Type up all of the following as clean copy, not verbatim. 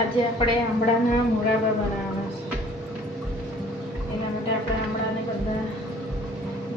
આજે આપણે આંબળાના મોરાબા બનાવવાના છે. એના માટે આપણે આંબળાને બધા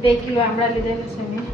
2 કિલો આંબળા લીધેલા છે મેં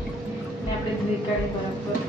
ને આપણે ધોઈ કાઢી બરાબર.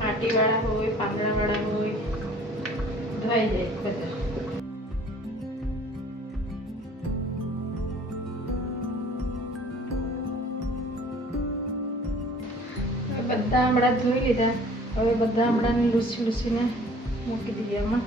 માટીવાળા હોય પાંદડાવાળા હોય ધોઈ જાય બધા. બધા આંબળા ધોઈ લીધા. હવે બધા આંબળાને લૂસીને મૂકી દઈએ આમાં.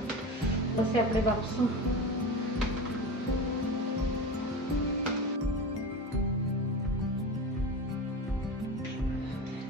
પછી આપણે બાફશું.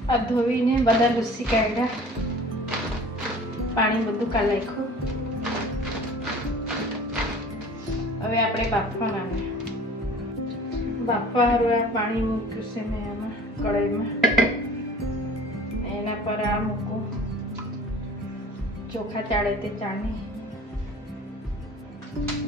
આ ધોઈને બધા લૂસી કાઢ્યા. પાણી બધું કાઢી નાખ્યું. હવે આપણે બાફવાના. બાફવા હારું પાણી મૂક્યું છે મેં આમાં કઢાઈમાં. એના પર આ મૂકું ચોખા ચાળે તે ચાળણી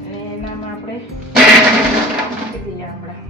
અને એનામાં આપણે મૂકી દઈએ આંબળા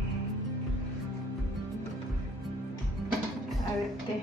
આવી રીતે.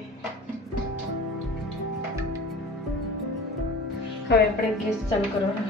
હવે આપણે ગેસ ચાલુ કરવાનો.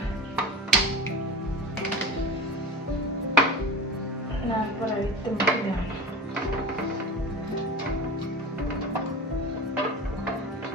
ના પર આવી રીતે મૂકી દેવાનું.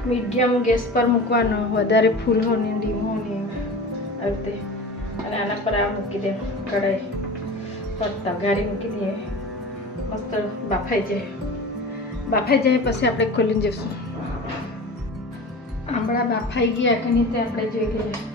મીડિયમ ગેસ પર મૂકવાનો, વધારે ફૂલ હો ને ડીમ હો ને આવી રીતે. અને આના પર આ મૂકી દે કઢાઈ પર તગારી મૂકી દઈએ. મસ્ત બાફાઈ જાય. બાફાઈ જાય પછી આપણે ખોલીને જઈશું. આંબળા બાફાઈ ગયા કે નહીં તે આપણે જોઈ લઈએ.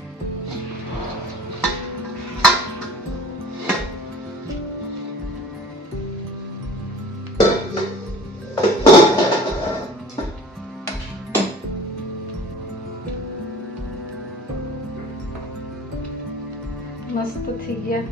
મસ્ત થઈ ગયા.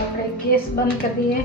આપણે ગેસ બંધ કરી દઈએ.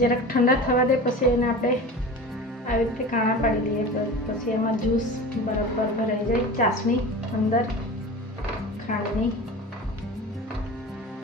જરાક ઠંડા થવા દે પછી એને આપણે આવી રીતે કાણા પાડી દઈએ. પછી એમાં જ્યુસ બરાબર ભરાઈ જાય. ચાસણી અંદર ખાંડની.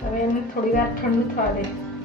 હવે એને થોડી વાર ઠંડુ થવા દે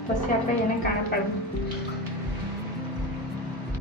પછી આપણે એને કાણા પાડીએ.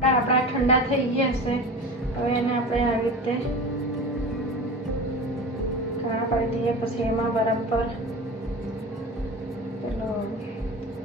આપણા ઠંડા થઈ ગયા છે. હવે એને આપણે આવી રીતે કાણા પાડી દઈએ. પછી એમાં બરાબર પેલો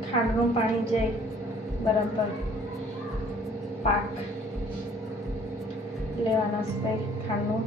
ખાંડનું પાણી જાય બરાબર પાક લેવાના છે. ખાંડનું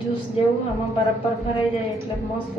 જ્યુસ જેવું આમાં બરાબર ભરાઈ જાય એટલે મસ્ત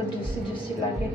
જ્યુસી લાગે.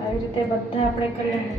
આવી રીતે બધા આપણે કરી લઈએ.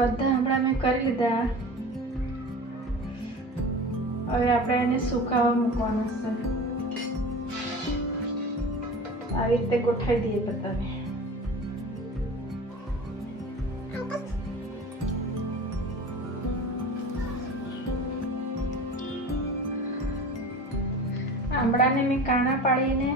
બધા હમણાં મેં કરી લીધા. હવે આપણે એને સુકાવા મૂકવાના છે. આવી રીતે ગોઠવી દઈએ બધાને. આંબળાને મેં કાણા પાડીને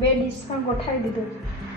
2 ડીશમાં ગોઠવી દીધું.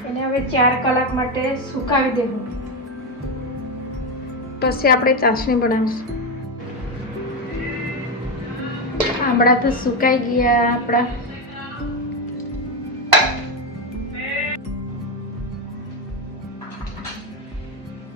એને હવે 4 કલાક માટે સુકાવી દેવું. પછી આપણે ચાસણી બનાવીશું. આંબળા તો સુકાઈ ગયા આપણા.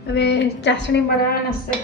હવે ચાસણી બનાવવાના છે.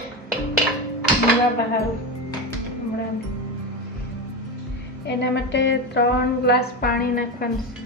એના માટે 3 ગ્લાસ પાણી નાખવાનું છે.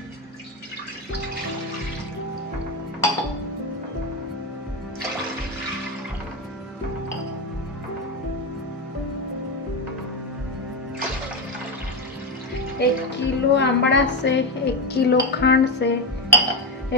એક કિલો આંબળા છે, 1 કિલો ખાંડ છે.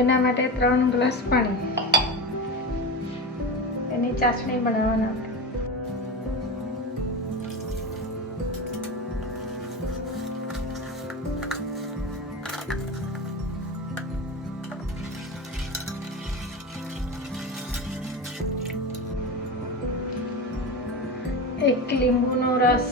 એના માટે 3 ગ્લાસ પાણી. એની ચાસણી બનાવવાના. એક લીંબુનો રસ.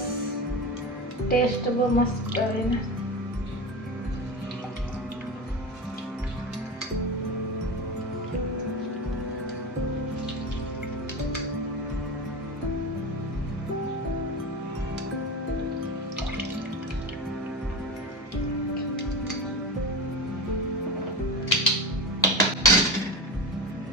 ટેસ્ટ બહુ મસ્ત આવે ને.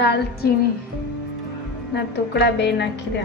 દાલચીની ના ટુકડા 2 નાખી દે.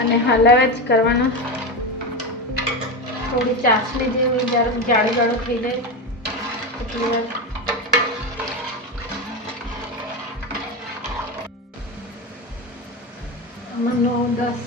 અને હલાવે જ કરવાનો. થોડી ચાસણી જેવું જ્યારે જાડું જાડું થઈ જાય એટલી વાર આમાં 9-10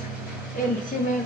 એલચી મેં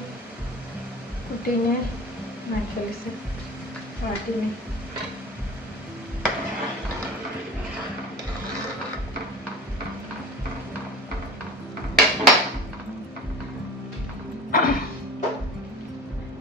કૂટીને નાખેલી છે વાટીને.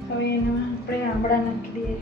હવે એમાં આપણે આંબળા નાખી દઈએ.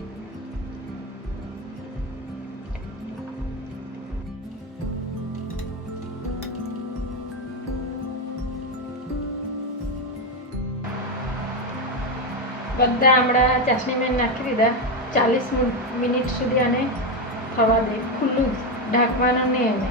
બધા આમળા ચાસણીમાં નાખી દીધા. 40 મિનિટ સુધી આને થવા દે. ખુલ્લું ઢાંકવાનું નહીં એને,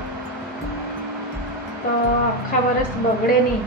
તો આખા વરસ બગડે નહીં.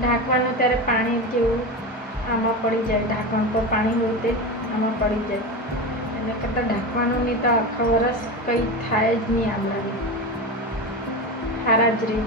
ઢાંકવાનું ત્યારે પાણી જેવું આમાં પડી જાય. ઢાંકણ પર પાણી હોય તે આમાં પડી જાય. એને કરતાં ઢાંકવાનું નહીં તો આખા વરસ કંઈ થાય જ નહીં. આમળાને સારા જ રહે.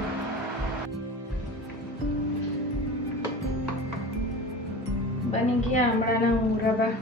બની ગયા આમળાના મુરબ્બા.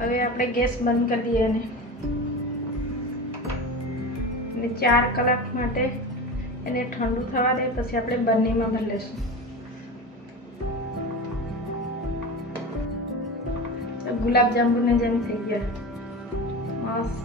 હવે આપણે ગેસ બંધ કરી દઈએ અને 4 કલાક માટે એને ઠંડુ થવા દે. પછી આપણે બંનેમાં ભરી લઈશું. ગુલાબ જાંબુને જેમ થઈ ગયા મસ્ત.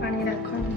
પાણી રાખવાનું.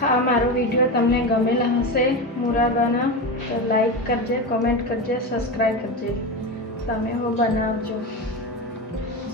હા, મારો વિડીયો તમને ગમેલા હશે મુરબ્બાના તો લાઈક કરજે, કમેન્ટ કરજે, સબસ્ક્રાઈબ કરજે. તમે હો બનાવજો.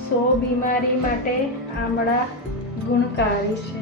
100 બીમારી માટે આમળા ગુણકારી છે.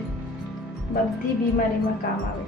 બધી બીમારીમાં કામ આવે.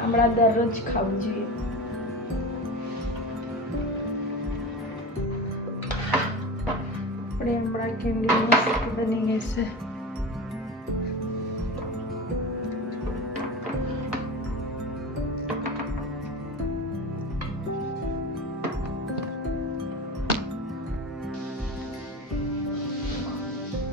આમળા દરરોજ ખાવું જોઈએ. આપણે આમળા કેન્ડી મસ્ત બની ગઈ છે.